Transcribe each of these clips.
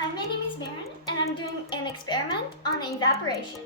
Hi, my name is Maeryn, and I'm doing an experiment on evaporation.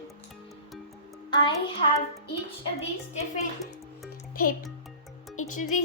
I have each of these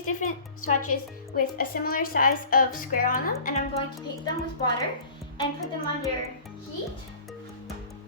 different swatches with a similar size of square on them, and I'm going to paint them with water and put them under heat,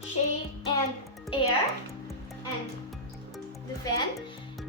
shade, and air, and the fan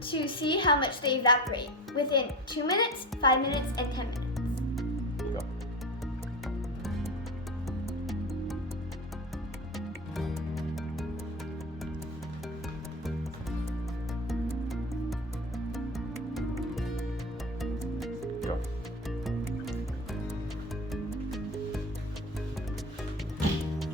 to see how much they evaporate within 2 minutes, 5 minutes, and 10 minutes.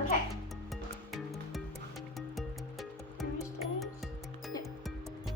Okay.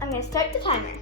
I'm going to start the timer.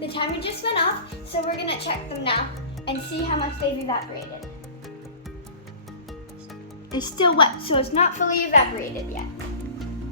The timer just went off, so we're going to check them now and see how much they've evaporated. It's still wet, so it's not fully evaporated yet.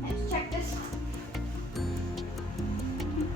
Let's check this one.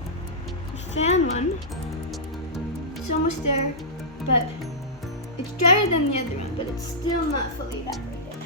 The fan one. It's almost there, but it's drier than the other one, but it's still not fully evaporated.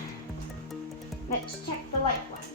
Let's check the light one.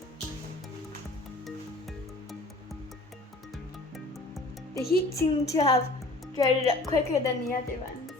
The heat seemed to have dried it up quicker than the other ones.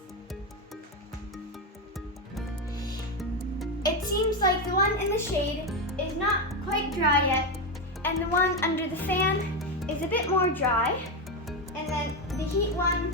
It seems like the one in the shade is not quite dry yet, and the one under the fan is a bit more dry, and then the heat one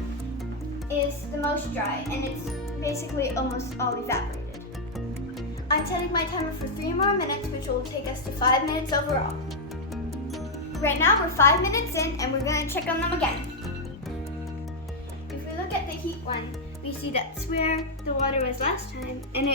is the most dry, and it's basically almost all evaporated. I'm setting my timer for 3 more minutes, which will take us to 5 minutes overall. Right now we're 5 minutes in, and we're going to check on them again. If we look at the heat one, we see that's where the water was last time, and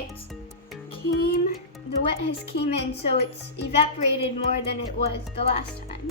the wet has came in, so it's evaporated more than it was the last time.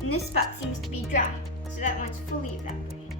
And this spot seems to be dry, so that one's fully evaporated.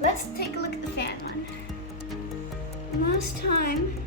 Let's take a look at the fan one. Last time,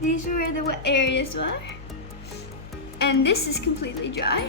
these were where the wet areas were. And this is completely dry.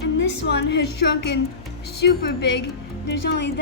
And this one has shrunken super big. There's only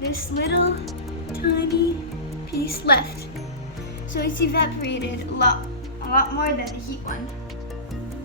this little tiny piece left. So it's evaporated a lot more than the heat one.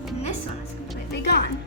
And this one is completely gone.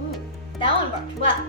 Ooh, that one worked well.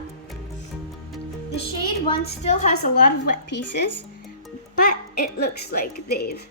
The shade one still has a lot of wet pieces, but it looks like they've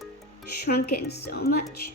shrunken so much.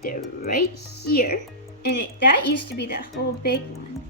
They're right here, and that used to be the whole big one.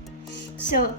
So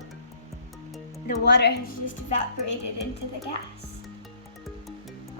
the water has just evaporated into the gas.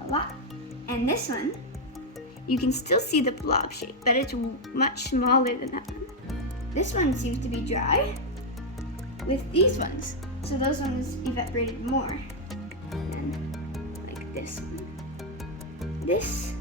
A lot. And this one, you can still see the blob shape, but it's much smaller than that one. This one seems to be dry with these ones. So those ones evaporated more than like this one. This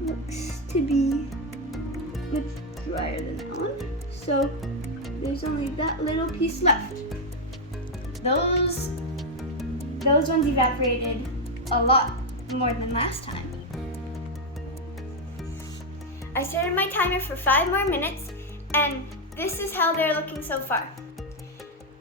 looks to be much drier than that one. So there's only that little piece left. Those ones evaporated a lot more than last time. I started my timer for 5 more minutes, and this is how they're looking so far.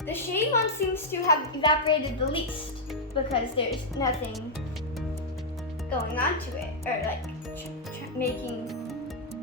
The shade one seems to have evaporated the least because there's nothing going on to it, or like making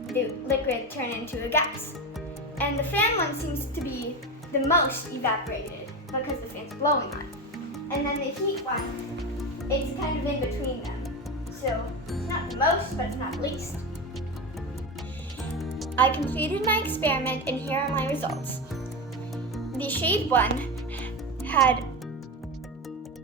the liquid turn into a gas. And the fan one seems to be the most evaporated because the fan's blowing on. And then the heat one, it's kind of in between them. So it's not the most, but it's not the least. I completed my experiment, and here are my results. The shade one had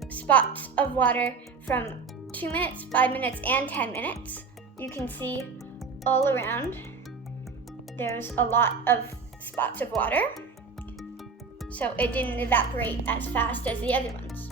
spots of water from 2 minutes, 5 minutes, and 10 minutes. You can see all around there's a lot of spots of water, so it didn't evaporate as fast as the other ones.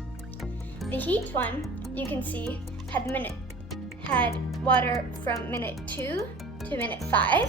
The heat one, you can see, had water from minute 2 to minute 5,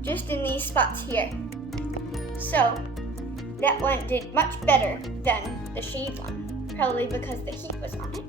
just in these spots here. So that one did much better than the shade one, probably because the heat was on it.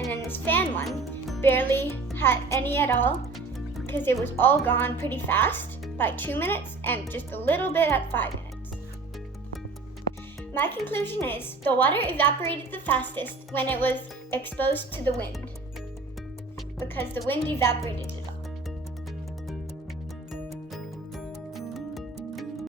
And then this fan one barely had any at all because it was all gone pretty fast by 2 minutes and just a little bit at 5 minutes. My conclusion is the water evaporated the fastest when it was exposed to the wind because the wind evaporated it all.